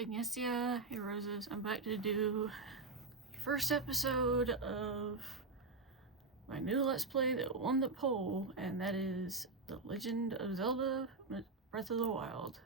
Agnesia, hey Roses, I'm back to do the first episode of my new Let's Play that won the poll, and that is The Legend of Zelda Breath of the Wild.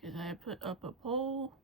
Because I put up a poll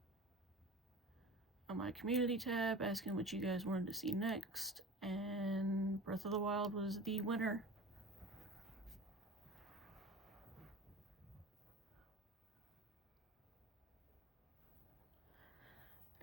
on my community tab asking what you guys wanted to see next, and Breath of the Wild was the winner.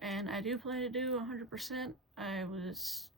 And I do plan to do 100%. I was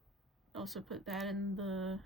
also put that in the...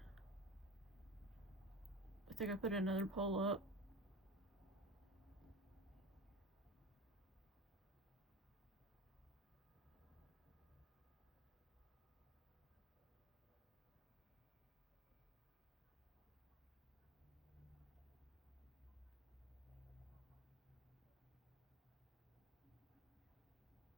I think I put another poll up.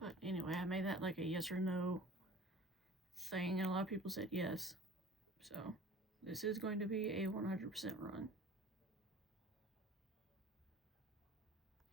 But anyway, I made that like a yes or no thing, and a lot of people said yes. So this is going to be a 100% run,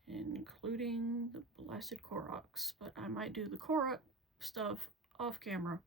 including the blasted Koroks. But I might do the Korok stuff off camera.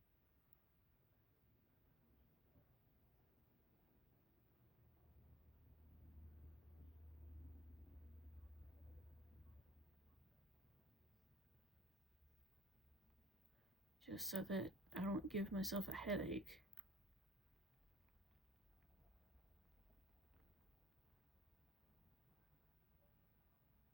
Just so that I don't give myself a headache.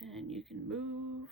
And you can move.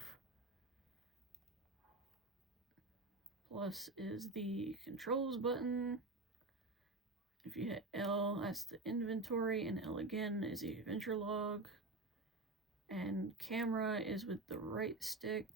Plus is the controls button. If you hit L, that's the inventory, and L again is the adventure log. And camera is with the right stick.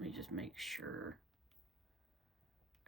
Let me just make sure.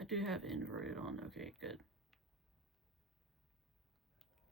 I do have inverted on. Okay, good.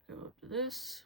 Go up to this.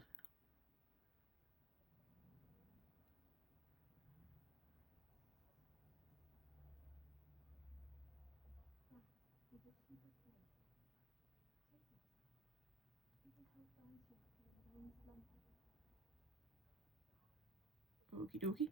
Okie dokie.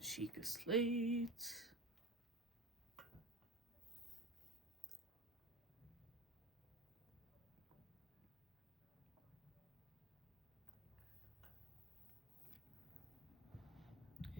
Sheikah Slate.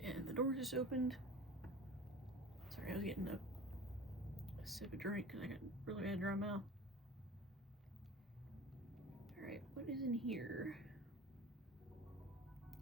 And the door just opened. Sorry, I was getting a sip of drink because I got really bad dry mouth. Alright, what is in here?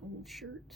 Old shirt.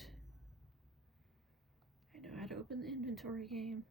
I know how to open the inventory game.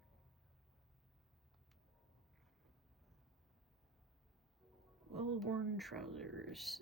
Well-worn trousers.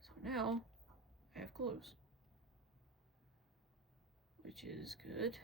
So now I have clothes, which is good.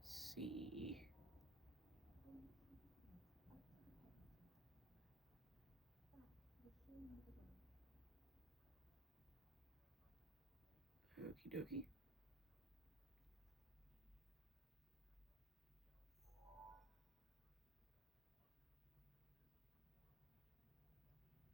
Let's see. Okie dokie.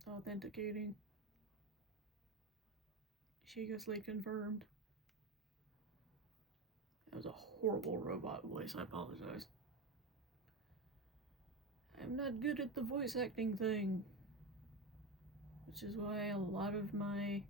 Authenticating. Sheikah Slate confirmed. That was a horrible robot voice, I apologize. I'm not good at the voice acting thing, which is why a lot of my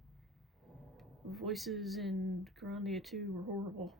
voices in Grandia 2 were horrible.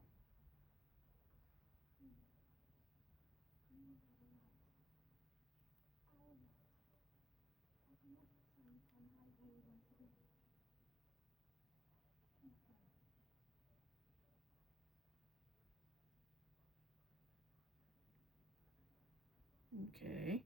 Okay.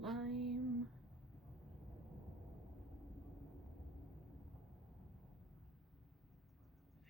Climb.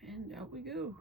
And out we go.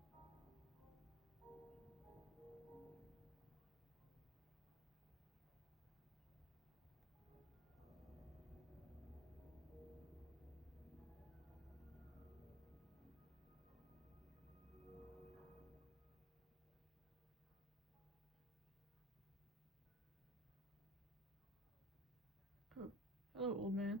Oh, hello, old man.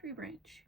Tree branch.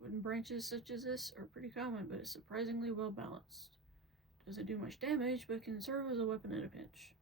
Wooden branches such as this are pretty common, but it's surprisingly well balanced. Doesn't do much damage, but can serve as a weapon in a pinch.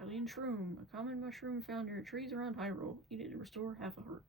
Hylian shroom, a common mushroom found near trees around Hyrule. Eat it to restore half a heart.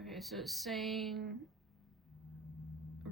Okay, so it's saying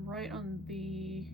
right on the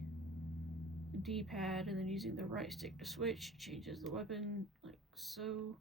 D-pad and then using the right stick to switch changes the weapon, like so.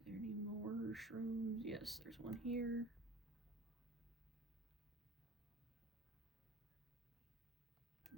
Are there any more shrooms? Yes, there's one here.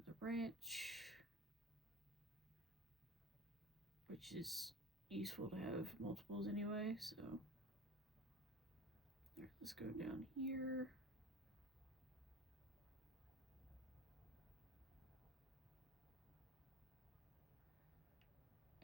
The branch, which is useful to have multiples anyway, so. Alright, let's go down here.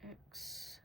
X.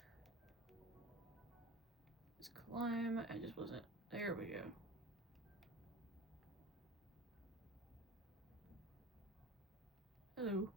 Let's climb. I just wasn't. There we go. Hello.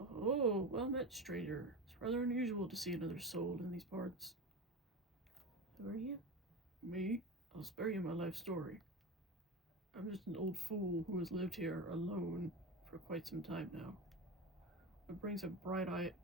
Oh, well met, stranger. It's rather unusual to see another soul in these parts. Who are you? Me? I'll spare you my life story. I'm just an old fool who has lived here alone for quite some time now. What brings a bright-eyed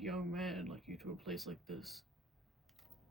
young man like you to a place like this?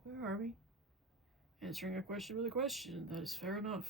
Where are we? Answering a question with a question, that is fair enough.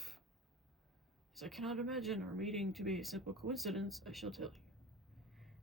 As I cannot imagine our meeting to be a simple coincidence, I shall tell you.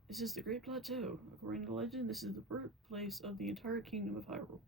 This is the Great Plateau. According to legend, this is the birthplace of the entire kingdom of Hyrule.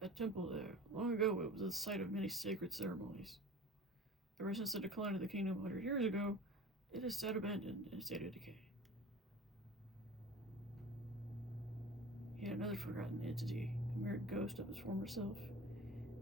That temple there, long ago it was the site of many sacred ceremonies. Ever since the decline of the kingdom 100 years ago, it has sat abandoned in a state of decay. Yet another forgotten entity, a mere ghost of its former self.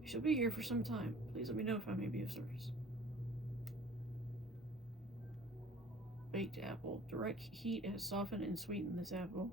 I shall be here for some time. Please let me know if I may be of service. Baked apple. Direct heat has softened and sweetened this apple.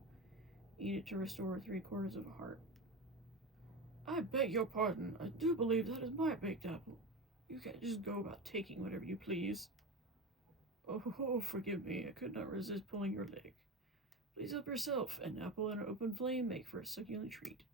Eat it to restore 3/4 of a heart. I beg your pardon. I do believe that is my baked apple. You can't just go about taking whatever you please. Oh, forgive me. I could not resist pulling your leg. Please help yourself. An apple and an open flame make for a succulent treat.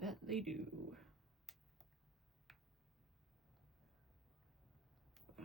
That they do.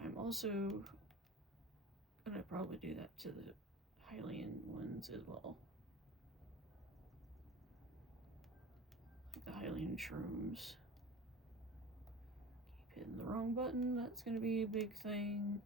I'm also gonna probably do that to the Hylian ones as well. Like the Hylian shrooms. Keep hitting the wrong button, that's gonna be a big thing.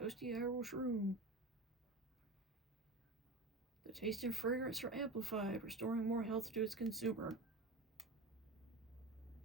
Toasty Hyrule shroom. The taste and fragrance are amplified, restoring more health to its consumer.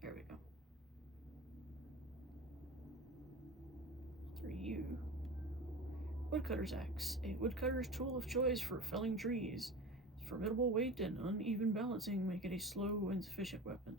There we go. What are you? Woodcutter's axe. A woodcutter's tool of choice for felling trees. Its formidable weight and uneven balancing make it a slow and efficient weapon.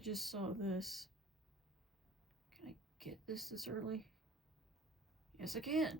just saw this. Can I get this early? Yes, I can.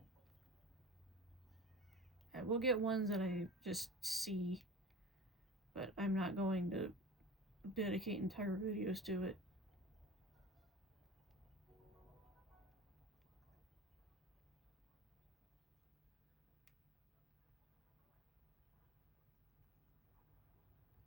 I will get ones that I just see, but I'm not going to dedicate entire videos to it.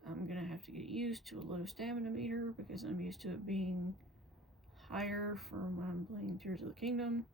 I'm gonna have to get used to a low stamina meter because I'm used to it being higher from when I'm playing Tears of the Kingdom.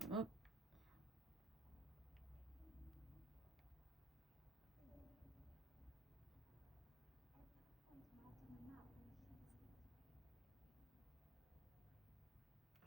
Climb up.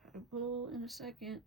I will in a second.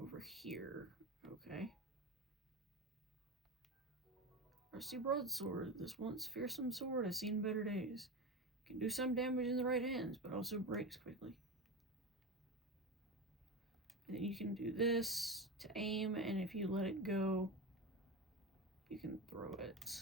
Over here. Okay. Rusty broadsword. This once fearsome sword has seen better days. It can do some damage in the right hands, but also breaks quickly. And then you can do this to aim, and if you let it go, you can throw it.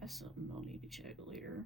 That's something I'll need to check later.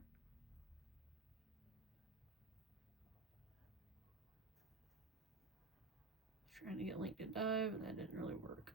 Trying to get Link to dive, and that didn't really work.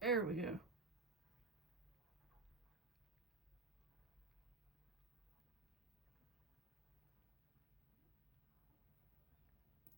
There we go.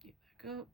Get back up.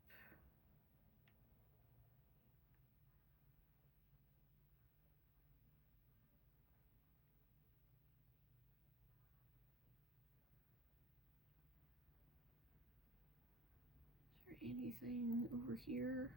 Is there anything over here?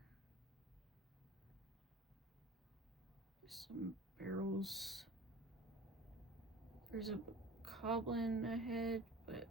Just some barrels. There's a goblin ahead, but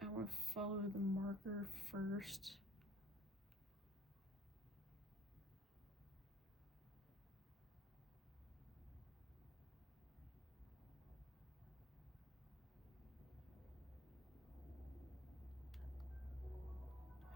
I want to follow the marker first.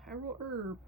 Hyrule herb.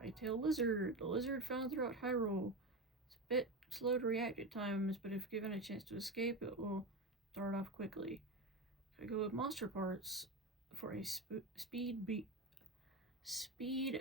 High-tailed lizard. The lizard found throughout Hyrule. It's a bit slow to react at times, but if given a chance to escape, it will dart off quickly. I go with monster parts for a speed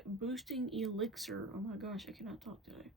boosting elixir. Oh my gosh, I cannot talk today.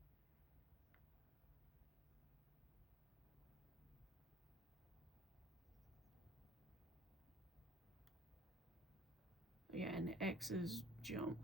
Yeah, and X is jump.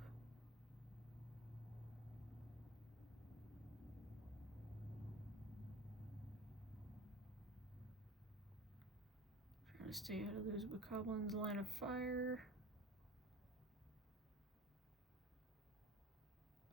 Trying to stay out of those bokoblins' line of fire.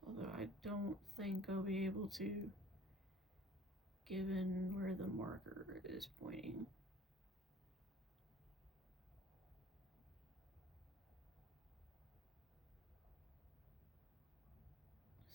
Although I don't think I'll be able to, given where the marker is pointing.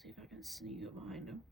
See if I can sneak up behind him.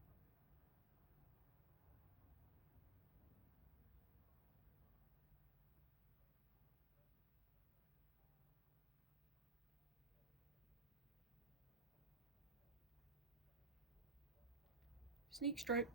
Sneak strike.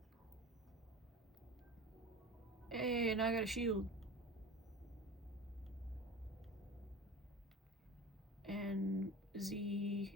Hey, now I got a shield. And ZL.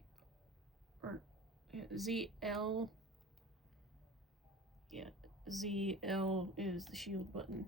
Yeah, ZL is the shield button.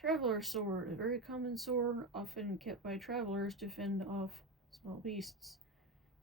Traveler sword, a very common sword, often kept by travelers to fend off small beasts.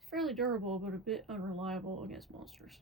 It's fairly durable, but a bit unreliable against monsters.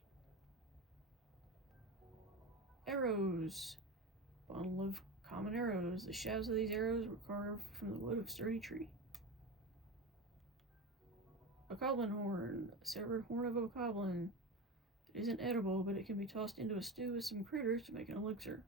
Arrows. Bundle of common arrows. The shafts of these arrows were carved from the wood of sturdy tree. A goblin horn. A severed horn of a goblin. It isn't edible, but it can be tossed into a stew with some critters to make an elixir.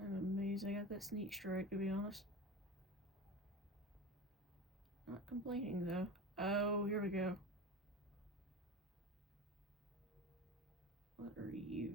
I'm amazed I got that sneak strike, to be honest. Not complaining, though. Oh, here we go. What are you?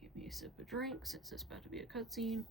Give me a sip of drink since it's about to be a cutscene.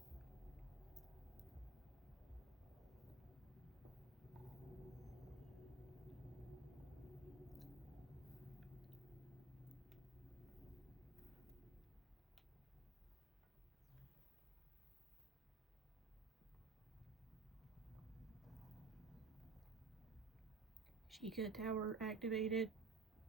Sheikah Tower activated.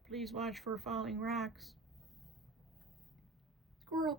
Please watch for falling rocks. Squirrel.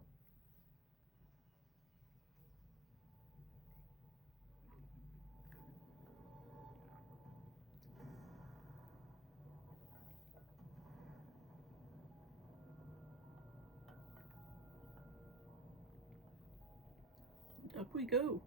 Up we go.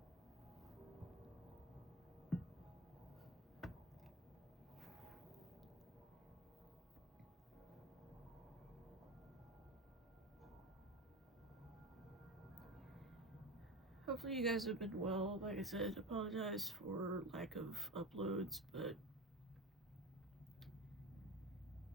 Hopefully you guys have been well. Like I said, apologize for lack of uploads, but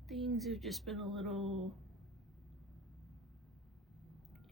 things have just been a little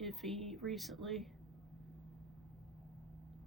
iffy recently.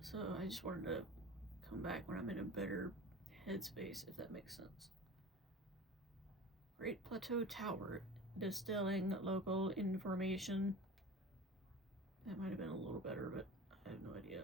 So I just wanted to come back when I'm in a better headspace, if that makes sense. Great Plateau Tower, distilling local information. That might have been a little better, but I have no idea.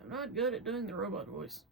I'm not good at doing the robot voice.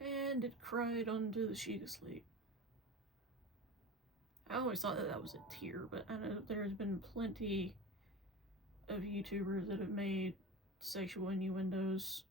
And it cried onto the sheet of sleep. I always thought that that was a tear, but I know there's been plenty of YouTubers that have made sexual innuendos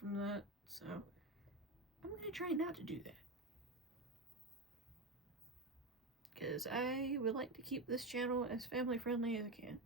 from that, so I'm gonna try not to do that. Because I would like to keep this channel as family friendly as I can.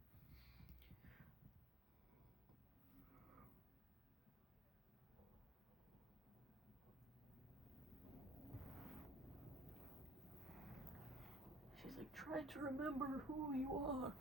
She's like, try to remember who you are.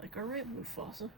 Like, alright, Mufasa.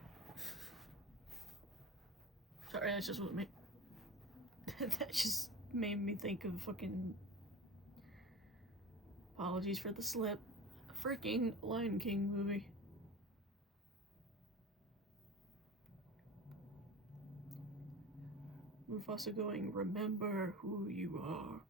Sorry, that's just what that just made me think of fucking... Apologies for the slip. A freaking Lion King movie. Mufasa going, remember who you are.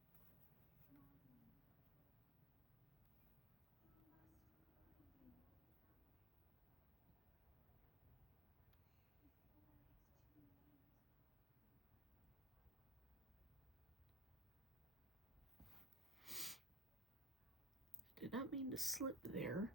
Did not mean to slip there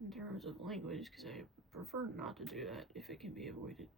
in terms of language, because I prefer not to do that if it can be avoided.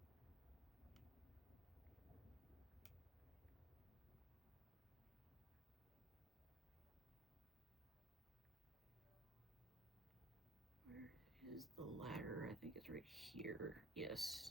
Where is the ladder? I think it's right here. Yes.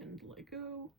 And let go.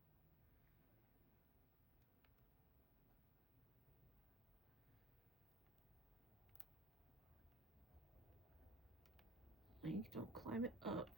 Link, don't climb it up.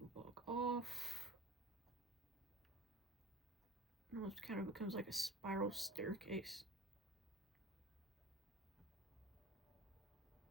Just walk off. It almost kind of becomes like a spiral staircase.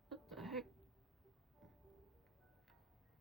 What the heck?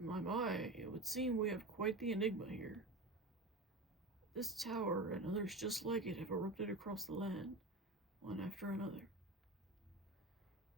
My, it would seem we have quite the enigma here. This tower and others just like it have erupted across the land, one after another.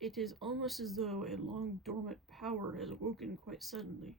It is almost as though a long dormant power has awoken quite suddenly.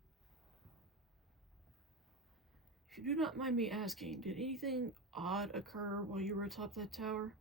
If you do not mind me asking, did anything odd occur while you were atop that tower?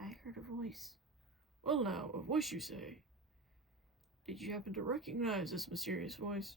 I heard a voice. Well now, a voice you say. Did you happen to recognize this mysterious voice?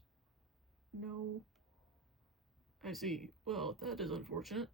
No. I see. Well, that is unfortunate.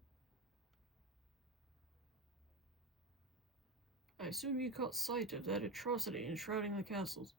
I assume you caught sight of that atrocity enshrouding the castles.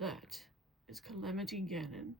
That is Calamity Ganon.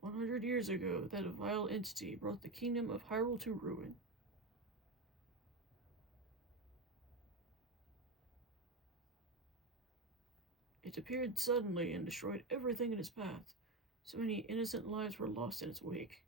100 years ago, that vile entity brought the kingdom of Hyrule to ruin. It appeared suddenly and destroyed everything in its path. So many innocent lives were lost in its wake.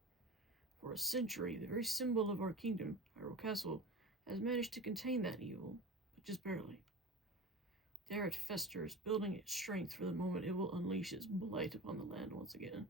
For a century, the very symbol of our kingdom, Hyrule Castle, has managed to contain that evil, but just barely. There it festers, building its strength for the moment it will unleash its blight upon the land once again.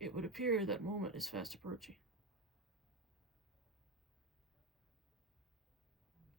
It would appear that moment is fast approaching.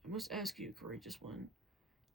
I must ask you, courageous one,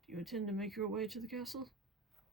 do you intend to make your way to the castle?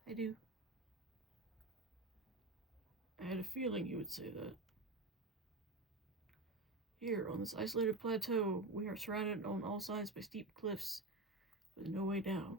I do. I had a feeling you would say that. Here, on this isolated plateau, we are surrounded on all sides by steep cliffs, with no way down.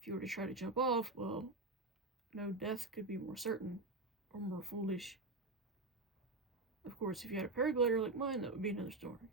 If you were to try to jump off, well, no death could be more certain, or more foolish. Of course, if you had a paraglider like mine, that would be another story.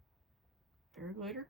Paraglider?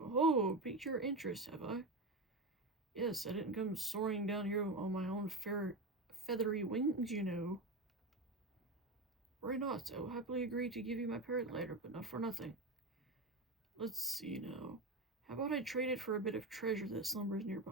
Oh, piqued your interest, have I? Yes, I didn't come soaring down here on my own feathery wings, you know. Worry not, I will happily agree to give you my paraglider, but not for nothing. Let's see now. How about I trade it for a bit of treasure that slumbers nearby?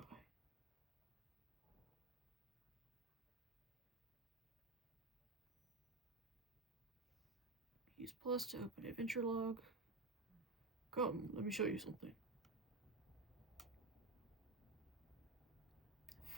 Use plus to open adventure log. Come, let me show you something.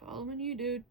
Following you, dude.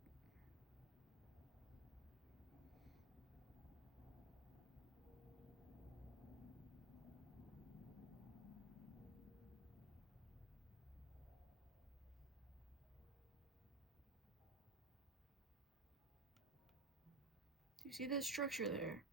Do you see that structure there?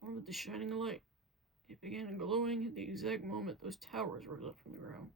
The one with the shining light. It began glowing at the exact moment those towers rose up from the ground.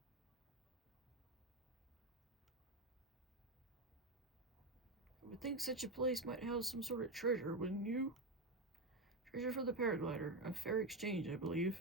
I would think such a place might house some sort of treasure, wouldn't you? Treasure for the paraglider. A fair exchange, I believe.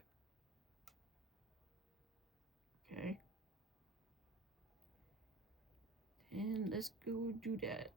Okay. And let's go do that.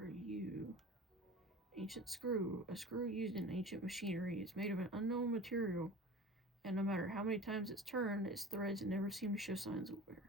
Are you? Ancient screw. A screw used in ancient machinery. It's made of an unknown material, and no matter how many times it's turned, its threads never seem to show signs of wear.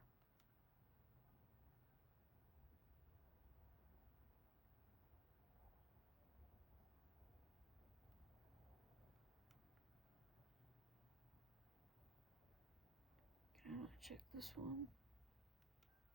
Can I check this one?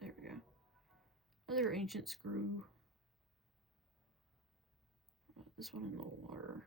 There we go. Another ancient screw. This one in the water.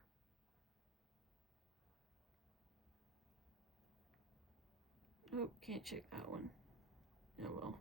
Nope, can't check that one. Oh well.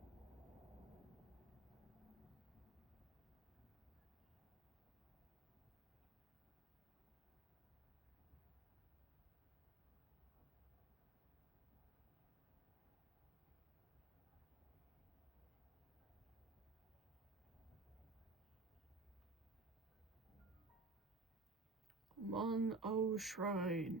Mon-O Shrine.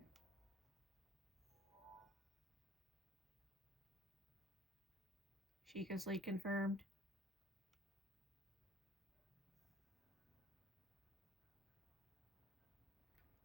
Sheikah confirmed.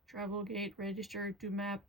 Travel gate registered to map.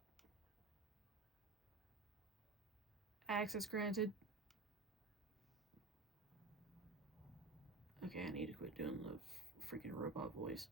Access granted. Okay, I need to quit doing the freaking robot voice.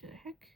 What the heck?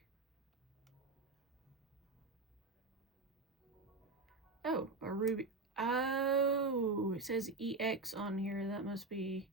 Oh, a ruby. Oh, it says EX on here. That must be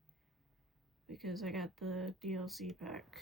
because I got the DLC pack.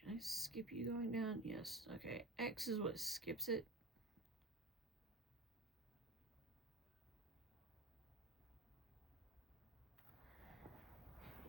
Can I skip you going down? Yes. Okay. X is what skips it.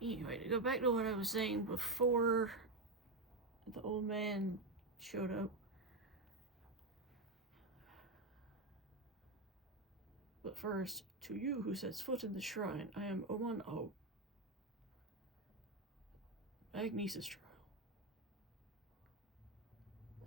Anyway, to go back to what I was saying before the old man showed up. first, to you who sets foot in the shrine, I am Oman O. Magnesis Trial.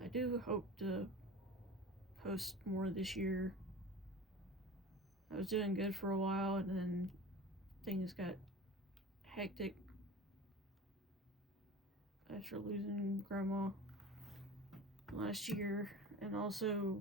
I do hope to post more this year. I was doing good for a while, and then things got hectic after losing Grandma last year, and also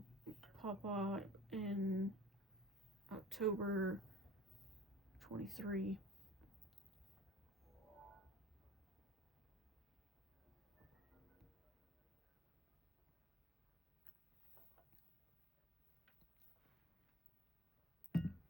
Papa in October 23.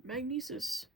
Magnesis.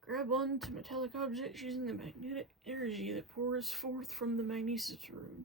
Grab onto metallic objects using the magnetic energy that pours forth from the magnesis rune.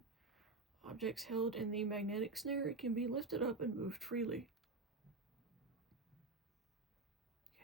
Objects held in the magnetic snare can be lifted up and moved freely.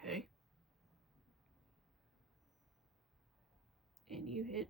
Okay. And you hit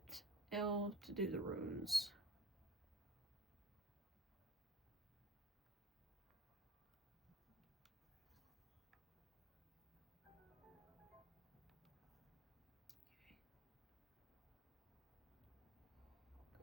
L to do the runes.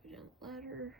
Go down the ladder.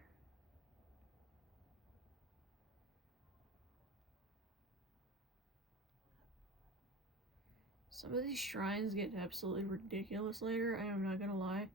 Some of these shrines get absolutely ridiculous later, I am not gonna lie.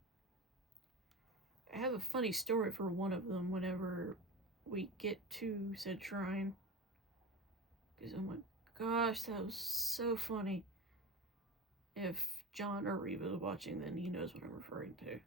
I have a funny story for one of them whenever we get to said shrine. Because oh my gosh, that was so funny. If John or Reba is watching, then he knows what I'm referring to.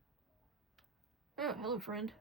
Oh, hello, friend.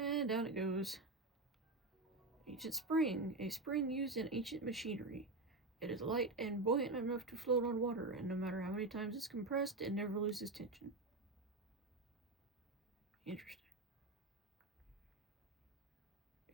And down it goes. Ancient spring. A spring used in ancient machinery. It is light and buoyant enough to float on water, and no matter how many times it's compressed, it never loses tension. Interesting.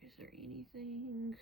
Is there anything?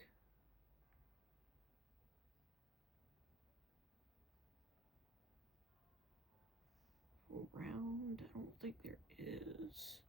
Around? I don't think there is.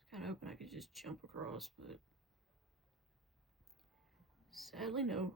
It's kind of hoping I could just jump across, but sadly no.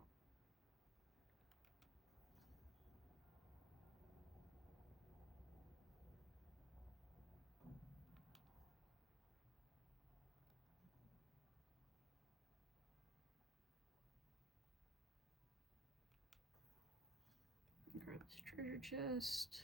Grab this treasure chest.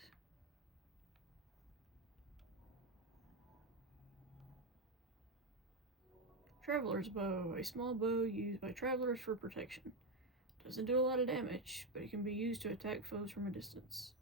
Traveler's bow. A small bow used by travelers for protection. Doesn't do a lot of damage, but it can be used to attack foes from a distance.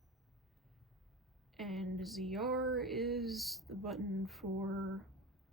And ZR is the button for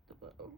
the bow.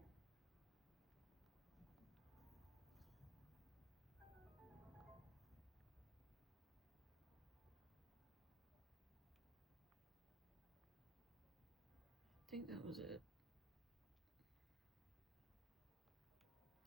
I think that was it.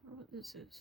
I don't know what this is.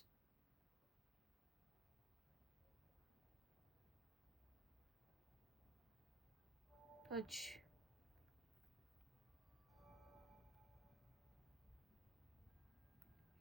Touch.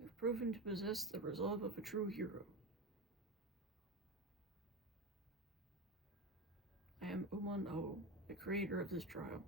You've proven to possess the resolve of a true hero. I am Uman O, the creator of this trial.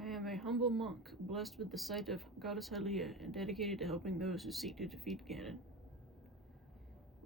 I am a humble monk, blessed with the sight of Goddess Hylia, and dedicated to helping those who seek to defeat Ganon.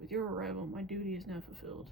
With your arrival, my duty is now fulfilled.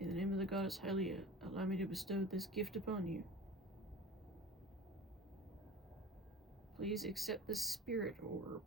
In the name of the Goddess Hylia, allow me to bestow this gift upon you. Please accept this spirit orb.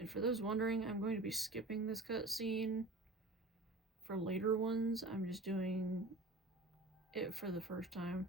And for those wondering, I'm going to be skipping this cutscene. For later ones, I'm just doing it for the first time.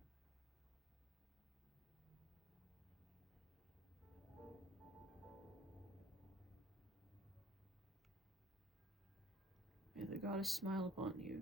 May the goddess smile upon you.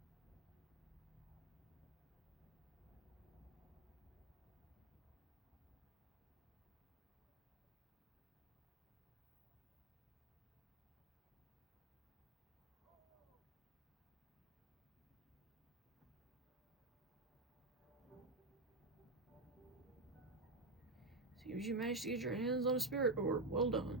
Seems you managed to get your hands on a spirit orb. Well done.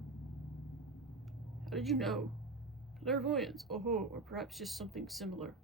How did you know? Clairvoyance. Oh, or perhaps just something similar.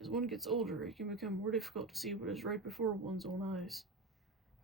As one gets older, it can become more difficult to see what is right before one's own eyes.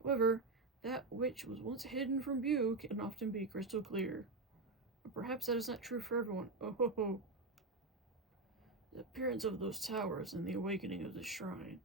However, that which was once hidden from view can often be crystal clear. But perhaps that is not true for everyone. Oh ho ho. The appearance of those towers and the awakening of this shrine.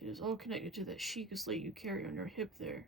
It is all connected to that Sheikah slate you carry on your hip there.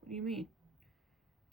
What do you mean?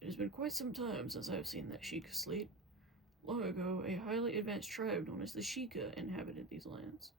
It has been quite some time since I have seen that Sheikah slate. Long ago, a highly advanced tribe known as the Sheikah inhabited these lands.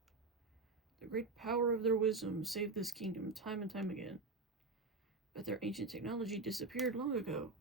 The great power of their wisdom saved this kingdom time and time again. But their ancient technology disappeared long ago,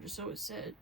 or so is said.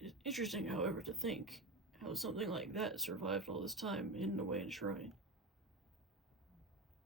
It is interesting, however, to think how something like that survived all this time hidden away in a shrine.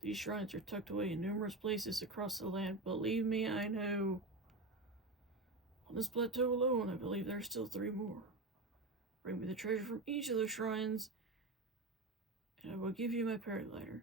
These shrines are tucked away in numerous places across the land. Believe me, I know. On this plateau alone, I believe there are still 3 more. Bring me the treasure from each of the shrines, and I will give you my paraglider.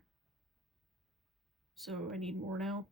So, I need more now?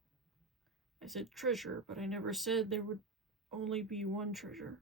I said treasure, but I never said there would only be 1 treasure.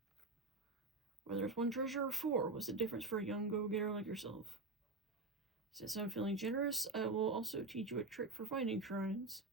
Whether it's 1 treasure or 4 was the difference for a young go-getter like yourself. Since I'm feeling generous, I will also teach you a trick for finding shrines.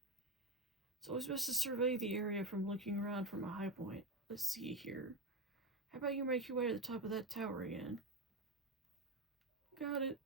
It's always best to survey the area from looking around from a high point. Let's see here. How about you make your way to the top of that tower again? Got it.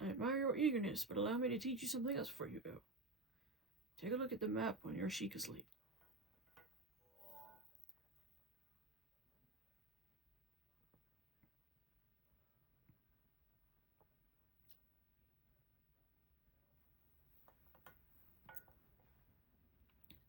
I admire your eagerness, but allow me to teach you something else before you go. Take a look at the map on your Sheikah slate.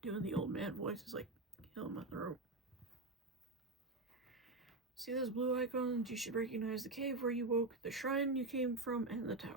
Doing the old man voice is like killing my throat. See those blue icons? You should recognize the cave where you woke, the shrine you came from, and the tower.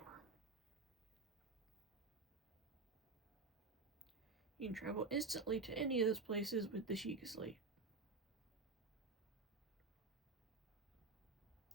You can travel instantly to any of those places with the Sheikah slate.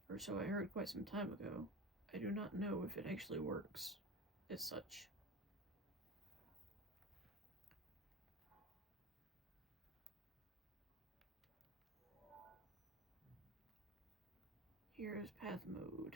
Or so I heard quite some time ago. I do not know if it actually works as such. Here is path mode.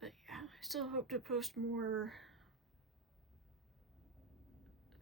But yeah, I still hope to post more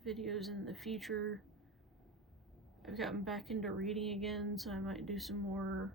videos in the future. I've gotten back into reading again, so I might do some more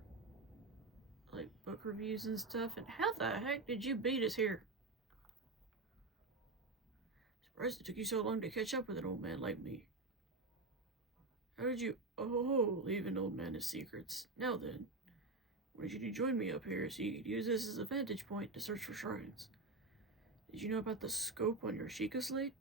like book reviews and stuff. And how the heck did you beat us here? Surprised it took you so long to catch up with an old man like me. How did you... Oh, leave an old man his secrets. Now then, wanted you to join me up here so you could use this as a vantage point to search for shrines. Did you know about the scope on your Sheikah slate?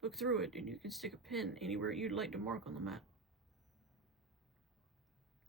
Look through it and you can stick a pin anywhere you'd like to mark on the map.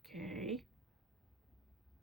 Okay.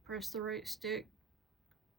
Press the right stick,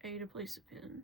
A to place a pin.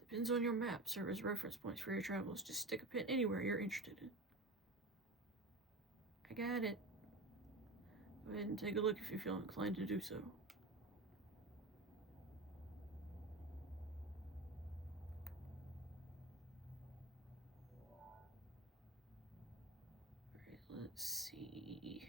The pins on your map serve as reference points for your travels. Just stick a pin anywhere you're interested in. I got it. Go ahead and take a look if you feel inclined to do so. Alright, let's see.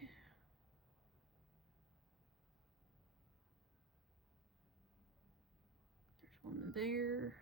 There's one there.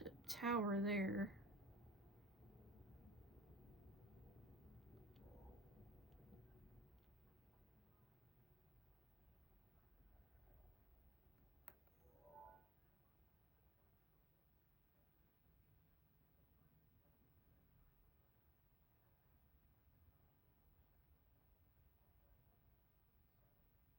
There's a tower there.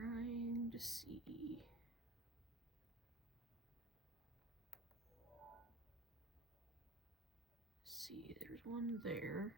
Trying to see. see, there's one there.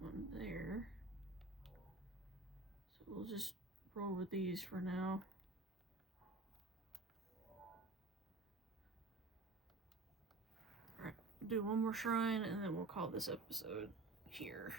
One there. So we'll just roll with these for now. Alright, do one more shrine and then we'll call this episode here.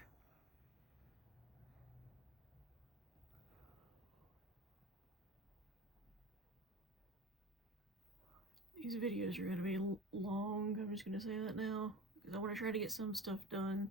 These videos are going to be long, I'm just going to say that now, because I want to try to get some stuff done.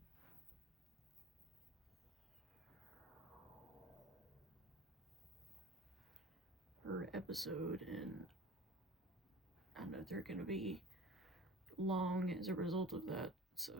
Per episode, and I know they're going to be long as a result of that, so.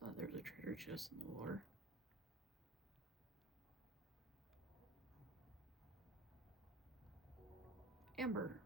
Thought there was a treasure chest in the water. Amber.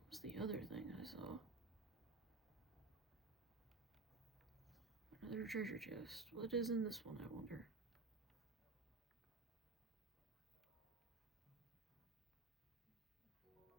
What was the other thing I saw? Another treasure chest. What is in this one, I wonder?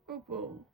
Opal.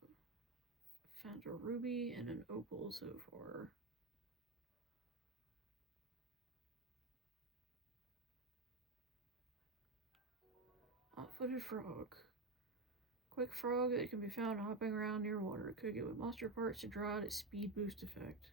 So, found a ruby and an opal so far. Hot-footed frog. Quick frog that can be found hopping around near water. Cook it with monster parts to draw out its speed boost effect.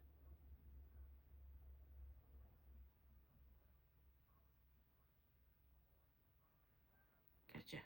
Gotcha.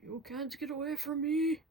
You can't get away from me!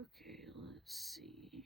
Okay, let's see.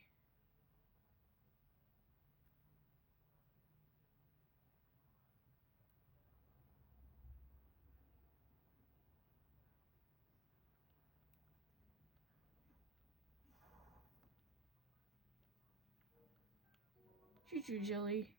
Choo-choo jelly.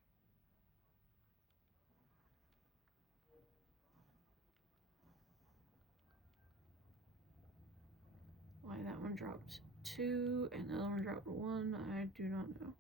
Why that one dropped 2 and the other one dropped 1, I do not know.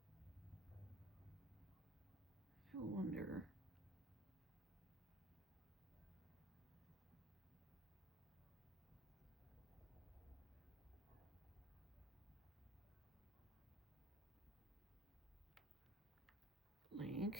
I wonder. Link.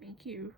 Thank you.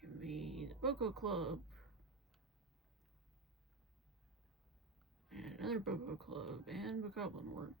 Give me the Boko Club. And another Boko Club and Bokoblin Horn.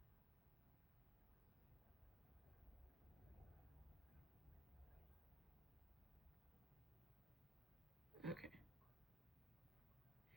Okay.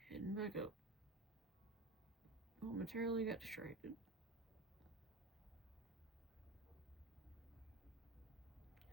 Heading back up. Momentarily got distracted.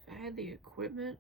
If I had the equipment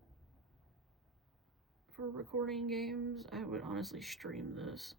for recording games, I would honestly stream this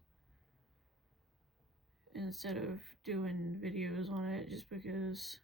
instead of doing videos on it, just because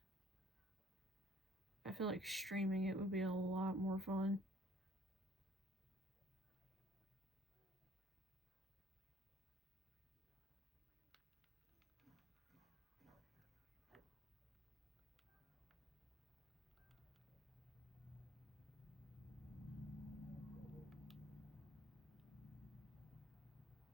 I feel like streaming it would be a lot more fun.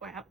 Wow.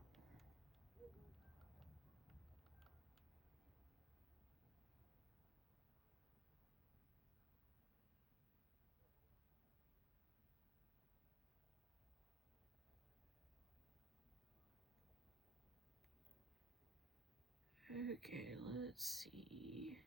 Okay, let's see.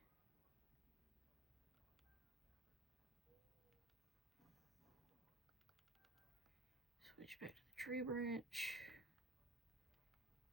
Switch back to the tree branch.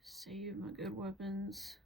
Save my good weapons.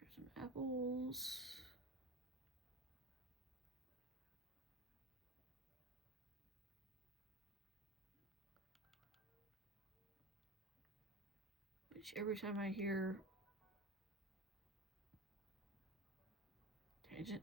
There's some apples. Which every time I hear tangent,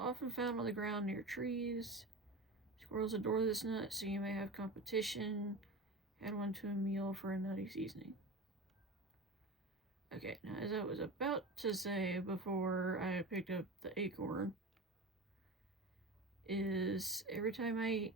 often found on the ground near trees. Squirrels adore this nut, so you may have competition. Add one to a meal for a nutty seasoning. Okay, now as I was about to say before I picked up the acorn, is every time I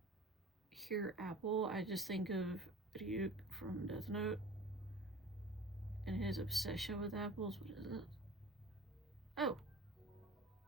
hear apple, I just think of Ryuk from Death Note and his obsession with apples. What is this? Oh,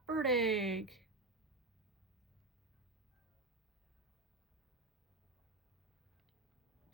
bird egg.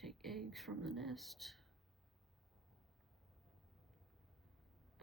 Take eggs from the nest.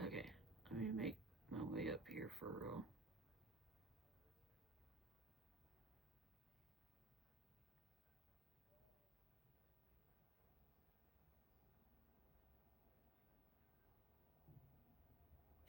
Okay, let me make my way up here for real.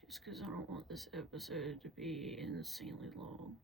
Just because I don't want this episode to be insanely long.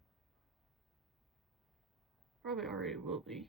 Probably already will be.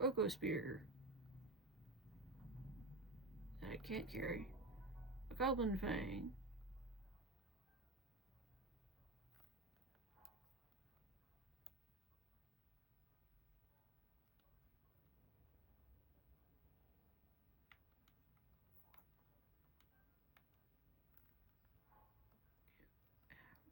Oko Spear. That I can't carry. A Goblin Fang.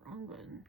Wrong button.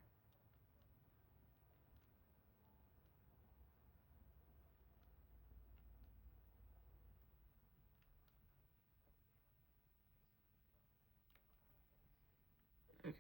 Okay.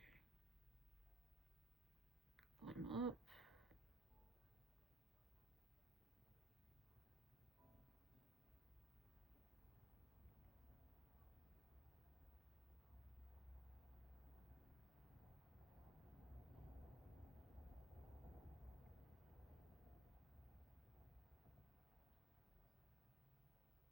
Climb up.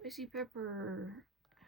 Spicy pepper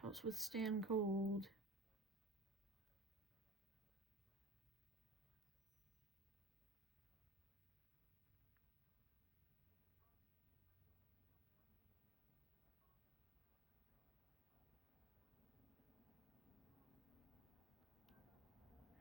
helps withstand cold.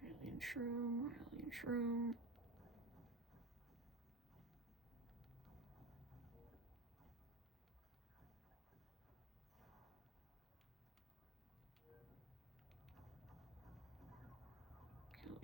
Alien shroom, alien shroom.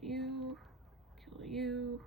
Kill you. Kill you.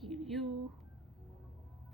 Kill you.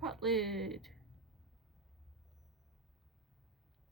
Pot lid.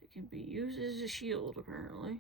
It can be used as a shield, apparently.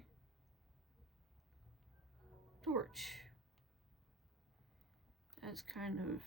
Torch. That's kind of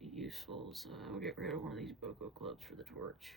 useful, so I'll get rid of one of these Boko clubs for the torch.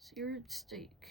Seared steak.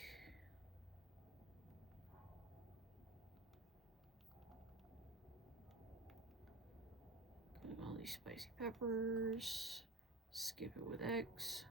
Cook all these spicy peppers. Skip it with X.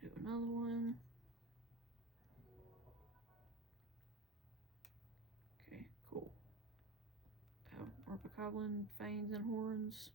Do another one. goblin fangs and horns.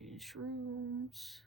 These shrooms.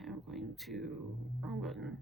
I'm going to... wrong button.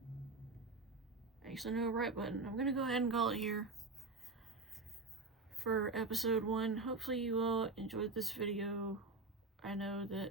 Actually, no, right button. I'm gonna go ahead and call it here for episode 1. Hopefully you all enjoyed this video. I know that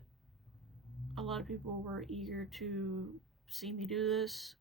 a lot of people were eager to see me do this.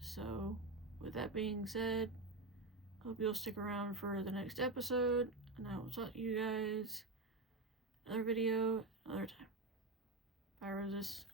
So, with that being said, hope you'll stick around for the next episode, and I will talk to you guys another video, another time. Bye, Roses.